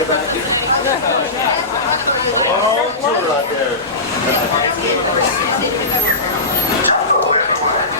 get back here. Oh, tour out there.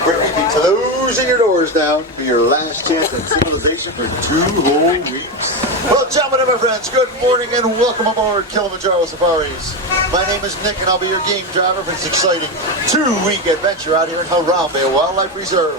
We're going to be closing your doors down. Be your last chance at civilization for 2 whole weeks. Well, gentlemen and my friends, good morning and welcome aboard Kilimanjaro Safaris. My name is Nick and I'll be your game driver for this exciting 2-week adventure out here in Harambe Wildlife Reserve.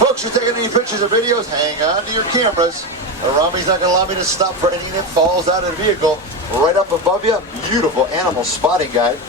Folks, you're taking any pictures or videos, hang on to your cameras. Harambe's not going to allow me to stop for anything that falls out of the vehicle. Right up above you, beautiful animal spotting guide.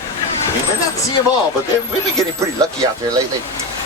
You may not see them all, but we've been getting pretty lucky out there lately.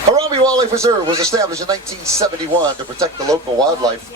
Harambe Wildlife Reserve was established in 1971 to protect the local wildlife.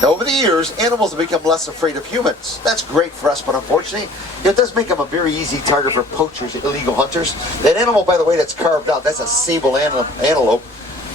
Now, over the years, animals have become less afraid of humans. That's great for us, but unfortunately, it does make them a very easy target for poachers, illegal hunters. That animal, by the way, that's carved out, that's a sable antelope.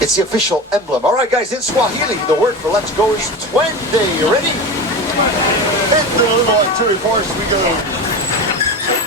It's the official emblem. All right, guys, in Swahili, the word for let's go is twende. You ready? Into a little artillery forest we go.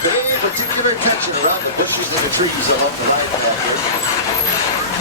Pay particular attention around the bushes and the trees along the line out here.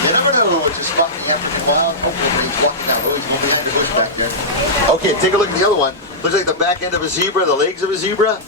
You never know what you're spotting after a while. Hopefully he's walking out. He's going behind the bush back there. Okay, take a look at the other one. Looks like the back end of a zebra, the legs of a zebra.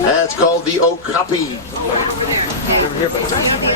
That's called the Okapi.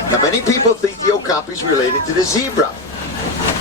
Now, many people think the Okapi is related to the zebra.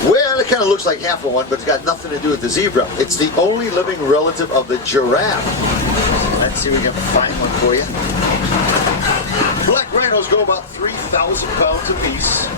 Well, it kind of looks like half of one, but it's got nothing to do with the zebra. It's the only living relative of the giraffe. Let's see if we can find one for you. Black rhinos go about 3,000 pounds apiece.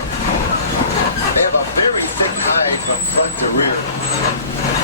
They have a very thick hide from front to rear.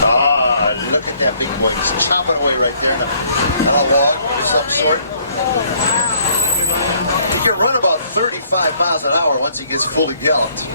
Ah, look at that big boy. He's chopping away right there on a log of some sort. He can run about 35 miles an hour once he gets fully galloped.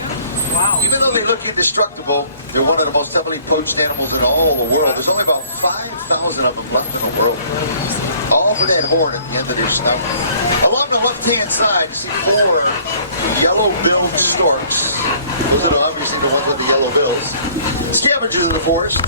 Wow. Even though they look indestructible, they're one of the most heavily poached animals in all the world. There's only about 5,000 of them left in the world. All for that horn at the end of their snout. Along the left-hand side, you see 4 yellow-billed storks. Those are obviously the ones with the yellow bills. Scavengers in the forest.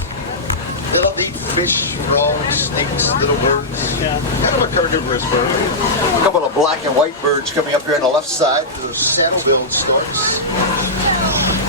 They love to eat fish, frogs, snakes, little birds. Yeah. Kind of a carnivorous bird. A couple of black and white birds coming up here on the left side. Those saddle-billed storks.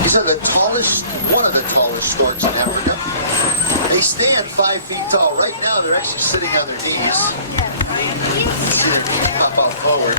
These are the tallest, one of the tallest storks in Africa. They stand 5 feet tall. Right now, they're actually sitting on their knees. See their knees pop out forward.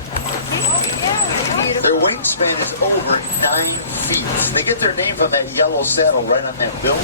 Their wingspan is over 9 feet. They get their name from that yellow saddle right on that bill.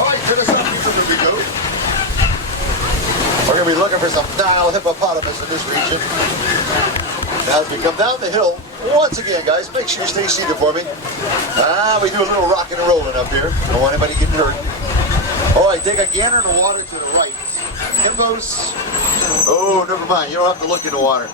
All right, to the south of the video. We're going to be looking for some Nile hippopotamus in this region. Now, as we come down the hill, once again, guys, make sure you stay seated for me. We do a little rocking and rolling up here. Don't want anybody getting hurt. All right, take a gander in the water to the right. Hippos. Oh, never mind. You don't have to look in the water.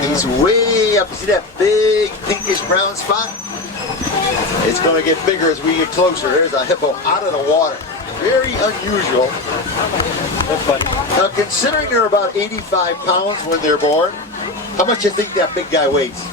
He's way up. You see that big pinkish brown spot? It's going to get bigger as we get closer. There's a hippo out of the water. Very unusual. That's funny. Now, considering they're about 85 pounds when they're born, how much do you think that big guy weighs?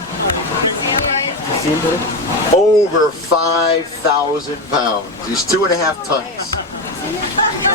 Over 5,000 pounds. He's 2.5 tons.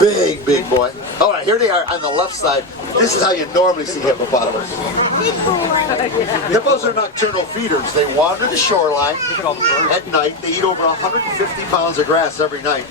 Big, big boy. All right, here they are on the left side. This is how you normally see hippopotamus. Hippos are nocturnal feeders. They wander the shoreline at night. They eat over 150 pounds of grass every night.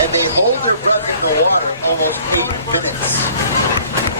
And they hold their breath in the water almost 8 minutes.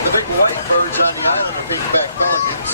The big white birds on the island are big-backed pelicans.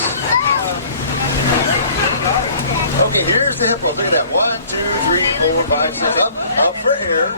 Okay, here's the hippo. Look at that. 1, 2, 3, 4, 5, 6. Up for air.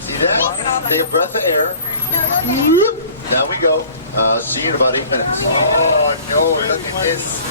See that? Take a breath of air. Down we go. See you in about 8 minutes. Oh, no, look at this.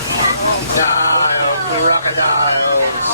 Nile crocodiles.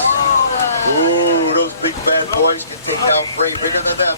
Ooh, those big bad boys can take down prey bigger than them.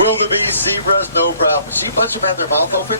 Wildebeest, zebras, no problem. See a bunch of them have their mouth open?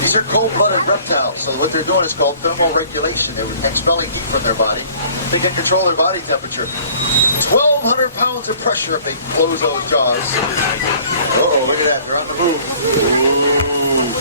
These are cold-blooded reptiles, so what they're doing is called thermal regulation. They're expelling heat from their body. They can control their body temperature. 1,200 pounds of pressure if they close those jaws. Uh-oh, look at that. They're on the move. Ooh.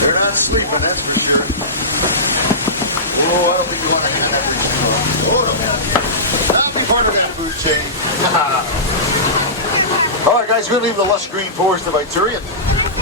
They're not sleeping, that's for sure. Oh, I don't think you want to have that food. Oh, no. Not be part of that food chain. All right, guys, we're going to leave the lush green forest of Ituria.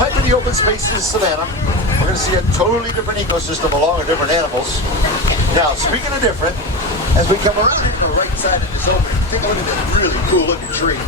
Head to the open spaces of savannah. We're going to see a totally different ecosystem along with different animals. Now, speaking of different, as we come around here to the right side of this opening, take a look at this really cool looking tree.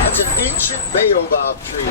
That's an ancient baobab tree,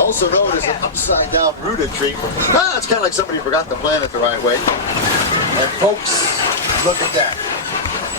also known as an upside-down rooted tree. Ah, it's kind of like somebody forgot to plant it the right way. And folks, look at that.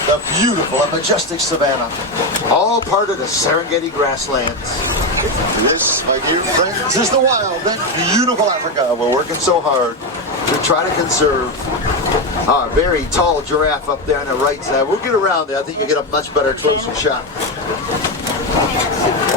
The beautiful and majestic savannah, all part of the Serengeti grasslands. This, my dear friends, is the wild and beautiful Africa. We're working so hard to try to conserve our very tall giraffe up there on the right side. We'll get around there. I think you'll get a much better closer shot.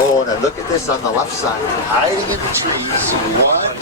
Oh, now look at this on the left side, hiding in the trees. 1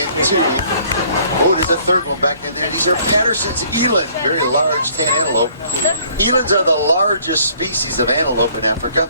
and 2. Oh, there's a third one back in there. These are Patterson's eland, very large tan antelope. Elands are the largest species of antelope in Africa.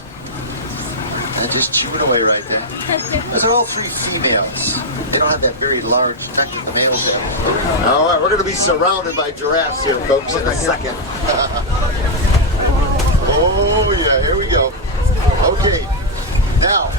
And just chewing away right there. Those are all 3 females. They don't have that very large neck that the males have. All right, we're going to be surrounded by giraffes here, folks, in a second. Oh, yeah, here we go. Okay, now,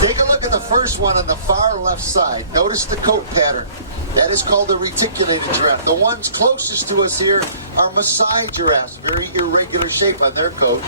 take a look at the first one on the far left side. Notice the coat pattern. That is called a reticulated giraffe. The ones closest to us here are Maasai giraffes. Very irregular shape on their coat.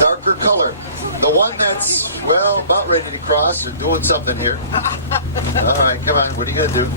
Darker color. The one that's, well, about ready to cross or doing something here. All right, come on. What are you going to do?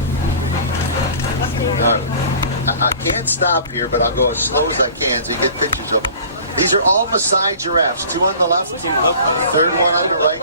I can't stop here, but I'll go as slow as I can so you get pictures of them. These are all Maasai giraffes. 2 on the left, 3rd one on the right.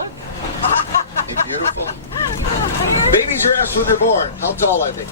Ain't beautiful? Baby giraffes when they're born. How tall are they?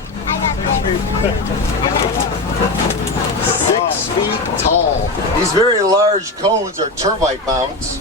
6 feet tall. These very large cones are termite mounds.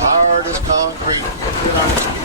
Hard as concrete.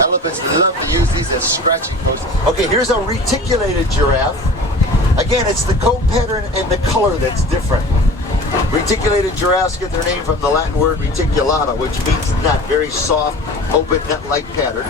Elephants love to use these as scratching posts. Okay, here's a reticulated giraffe. Again, it's the coat pattern and the color that's different. Reticulated giraffes get their name from the Latin word reticulata, which means net, very soft, open net-like pattern.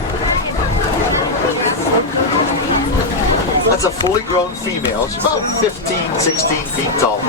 That's a fully grown female. She's about 15, 16 feet tall.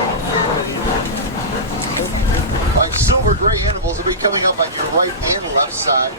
Like silver gray animals will be coming up on your right and left side.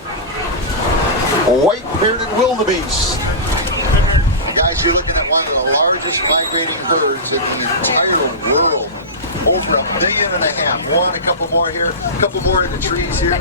White-bearded wildebeest. Guys, you're looking at one of the largest migrating herds in the entire world. Over 1.5 million. One, a couple more here, a couple more in the trees here.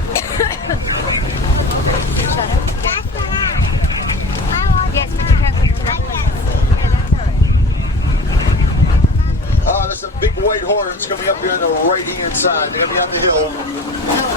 There's some big white horns coming up here on the right-hand side. They're going to be on the hill.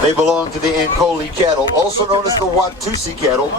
They belong to the Ankole Cattle, also known as the Watusi cattle.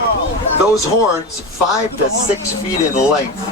Those horns, 5 to 6 feet in length.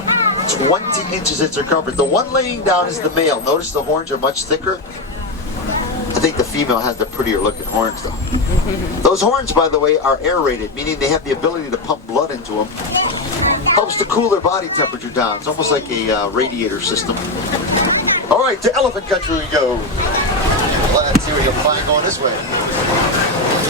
20 inches in circumference. The one laying down is the male. Notice the horns are much thicker. I think the female has the prettier looking horns though. Those horns, by the way, are aerated, meaning they have the ability to pump blood into them. Helps to cool their body temperature down. It's almost like a radiator system. All right, to elephant country we go. Let's see what we can find going this way.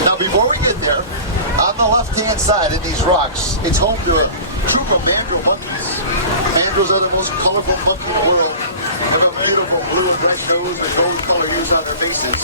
Now before we get there, on the left-hand side in these rocks, it's home to a troop of mandrill monkeys. Mandrills are the most colorful monkey in the world. They have a beautiful blue and red nose with gold color hues on their faces.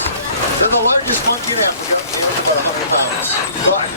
They're the largest monkey in Africa. They weigh about 100 pounds. But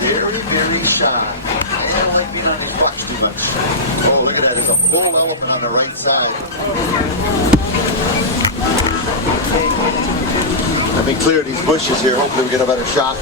they're very, very shy. They don't like being on these rocks too much. Oh, look at that. There's a full elephant on the right side. Let me clear these bushes here. Hopefully we get a better shot.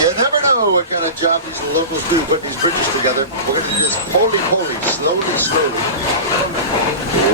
You never know what kind of job these locals do putting these bridges together. We're going to do this slowly, slowly.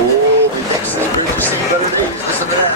Oh, the excellent bridge. See better days. Listen to that.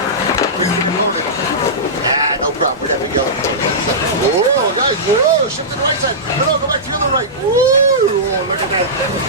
Ah, no problem. There we go. Whoa, guys. Whoa, shift to the right side. No, go back to the other right. Woo! Oh, look at that.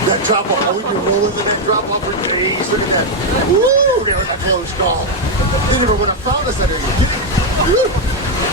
That drop off. We can roll into that drop off with trees. Look at that. Woo! There was a close call. They never would have found us at it.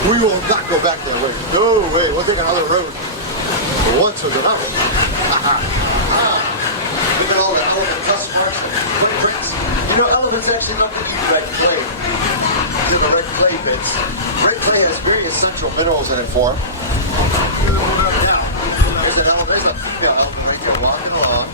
We will not go back that way. No way. We'll take another road. Once was enough. Look at all the elephant tusk marks and footprints. You know, elephants actually don't eat red clay. To the red clay bits. Red clay has very essential minerals in it for them. Now, there's an elephant. There's a female elephant right here walking along.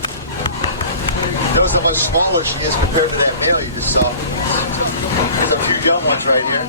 Notice how much smaller she is compared to that male you just saw. There's a few young ones right here.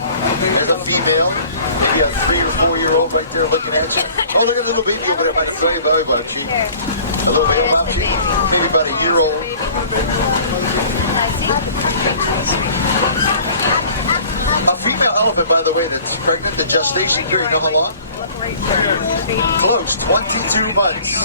There's a female. You got a 3 or 4 year old right there looking at you. Oh, look at the little baby over there by the belly button cheek. A little baby bump cheek. Maybe about a year old. A female elephant, by the way, that's pregnant, the gestation period, you know how long? Close, 22 months.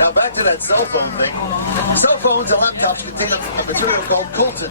Now back to that cell phone thing. Cell phones and laptops contain a material called coltan.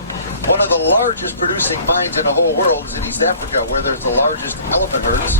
One of the largest producing mines in the whole world is in East Africa, where there's the largest elephant herds.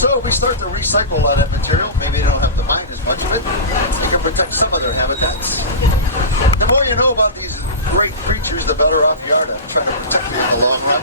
So if we start to recycle a lot of that material, maybe they don't have to mine as much of it. They can protect some of their habitats. The more you know about these great creatures, the better off you are to try to protect them in the long run.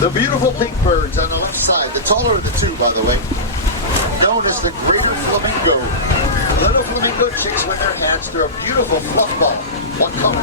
The beautiful pink birds on the left side, the taller of the two, by the way, known as the greater flamingo. Little flamingo chicks, when they're hatched, they're a beautiful fluff ball. What color?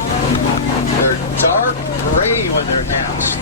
They're dark gray when they're hatched.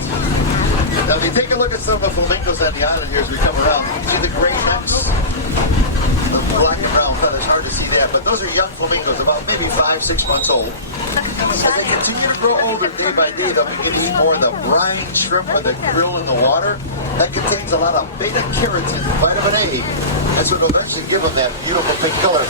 Now, if you take a look at some of the flamingos on the island here as we come around, you can see the gray necks, the black and brown feathers. Hard to see that, but those are young flamingos, about maybe 5-6 months old. As they continue to grow older day by day, they'll begin to eat more of the brine shrimp or the krill in the water. That contains a lot of beta-carotene, vitamin A. That's what will eventually give them that beautiful pink color.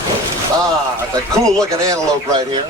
Ah, it's a cool-looking antelope right here.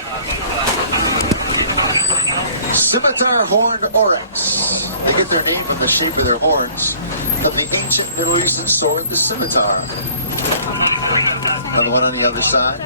Scimitar-horned Oryx. They get their name from the shape of their horns, from the ancient Middle Eastern sword, the scimitar. Another one on the other side.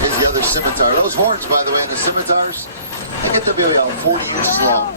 Here's the other scimitar. Those horns, by the way, and the scimitars, they get to be about 40 inches long.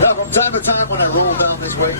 Now, from time to time when I roll down this way, you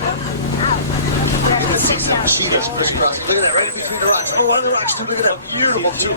get to see some cheetahs crisscrossing. Look at that, right in between the rocks. Oh, one of the rocks, too. Look at that, beautiful, too.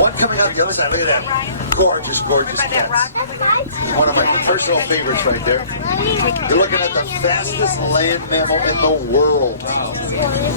One coming out the other side. Look at that. Gorgeous, gorgeous cats. One of my personal favorites right there. You're looking at the fastest land mammal in the world.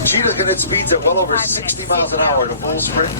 Cheetahs can hit speeds at well over 60 miles an hour at a full sprint.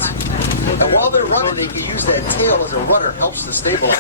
And while they're running, they can use that tail as a rudder, helps to stabilize.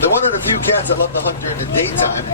They're one of the few cats that love to hunt during the daytime.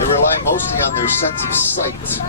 They rely mostly on their sense of sight,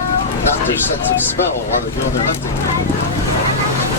not their sense of smell while they're doing their hunting.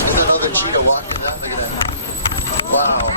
There's another cheetah walking down. Look at that. Wow.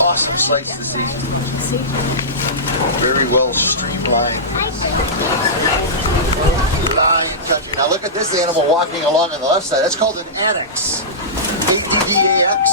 Awesome sights to see. Very well streamlined. Lion country. Now look at this animal walking along on the left side. That's called an Addax. A-D-D-A-X.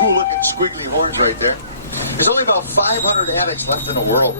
Cool looking squiggly horns right there. There's only about 500 Addax left in the world.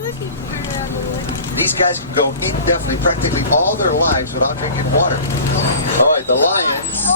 These guys can go indefinitely, practically all their lives without drinking water. All right, the lions.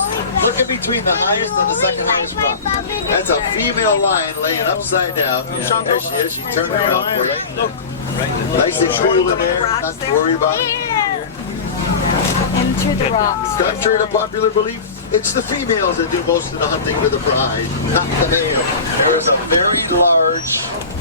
Look in between the highest and the second highest rock. That's a female lion laying upside down. Yeah, there she is. She turned around for you. Nice and cool in there. Not to worry about it. Into the rocks. Contrary to popular belief, it's the females that do most of the hunting with the pride, not the male. There is a very large,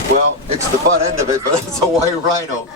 well, it's the butt end of it, but it's a white rhino.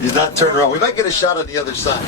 He's not turned around. We might get a shot on the other side.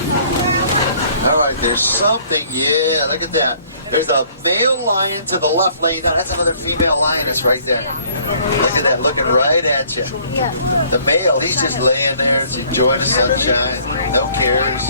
All right, there's something. Yeah, look at that. There's a male lion to the left laying down. That's another female lioness right there. Look at that, looking right at you. The male, he's just laying there, he's enjoying the sunshine. No cares.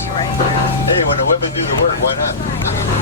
Hey, when the women do the work, why not?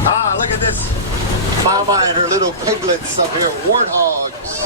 Ah, look at this. Mama and her little piglets up here, warthogs.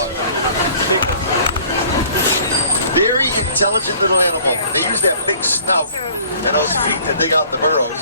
Very intelligent little animal. They use that big snout and those feet to dig out the burrows.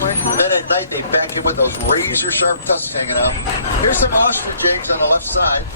And then at night they back in with those razor-sharp tusks hanging out. Here's some ostrich eggs on the left side.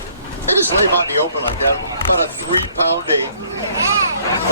They just lay them out in the open like that. About a 3-pound egg.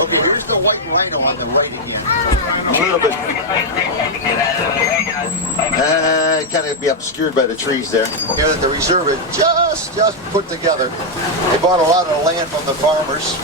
Okay, here's the white rhino on the right again. A little bit. Kind of be obscured by the trees there. Here that the reserve is just put together. They bought a lot of land from the farmers.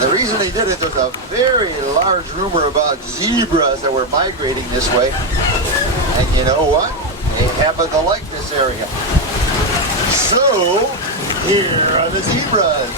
The reason they did it, there's a very large rumor about zebras that were migrating this way. And you know what? They happen to like this area. So, here are the zebras.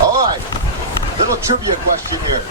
All right, little trivia question here.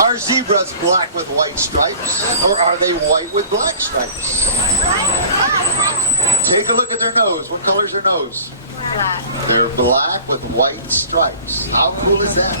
Are zebras black with white stripes, or are they white with black stripes? Take a look at their nose. What color is their nose? Black. They're black with white stripes. How cool is that?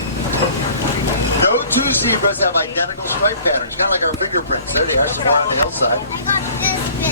No two zebras have identical stripe patterns, kind of like our fingerprints. There they are, some one on the outside.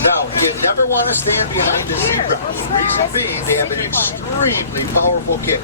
Now, you never want to stand behind a zebra. The reason being, they have an extremely powerful kick.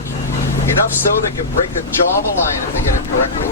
Enough so they can break the jaw of a lion if they get it correctly.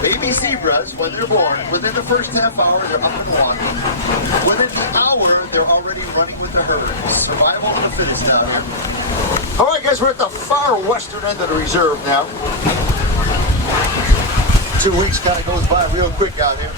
Baby zebras, when they're born, within the first half hour, they're up and walking. Within an hour, they're already running with the herd. Survival of the fittest down here. All right, guys, we're at the far western end of the reserve now. 2 weeks kind of goes by real quick out here.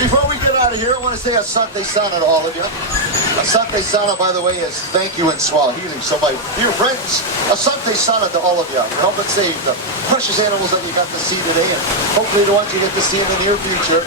Before we get out of here, I want to say Asante Sana to all of you. Asante Sana, by the way, is thank you in Swahili. So my dear friends, Asante Sana to all of you for helping save the precious animals that you got to see today, and hopefully the ones you get to see in the near future.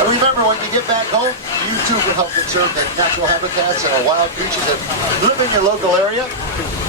And remember, when you get back home, you too can help conserve the natural habitats and our wild creatures that live in your local area.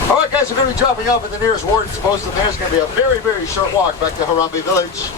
All right, guys, we're going to be dropping off at the nearest warden's post, and there's going to be a very, very short walk back to Harambe Village.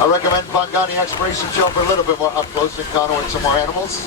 I recommend Pangani Exploration Trail for a little bit more up close encounter with some more animals.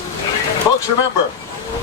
Folks, remember,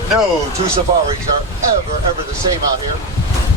no two safaris are ever the same out here.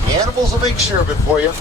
The animals will make sure of it for you.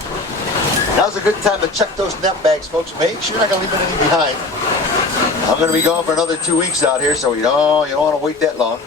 Now's a good time to check those net bags, folks. Make sure you're not going to leave anything behind. I'm going to be gone for another 2 weeks out here, so you don't want to wait that long.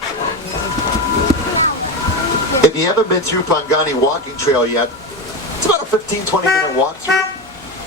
If you haven't been through Pangani Walking Trail yet, it's about a 15-20 minute walk through.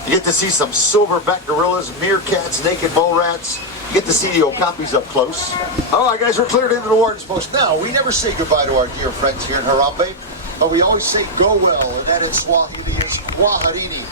You get to see some silverback gorillas, meerkats, naked mole rats. You get to see the Okapis up close. All right, guys, we're cleared into the warden's post. Now, we never say goodbye to our dear friends here in Harambe, but we always say go well, and that in Swahili is kwaherini.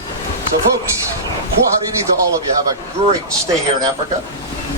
So, folks, kwaherini to all of you. Have a great stay here in Africa.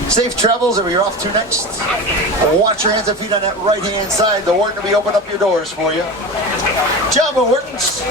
Safe travels wherever you're off to next. Watch your hands and feet on that right-hand side. The warden will be opening up your doors for you. Jamba wardens.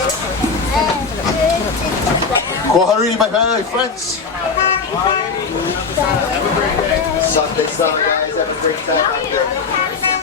Kwaherini, my friends. Sunday, guys. Have a great time out there.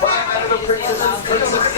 Bye, my little princesses and princesses.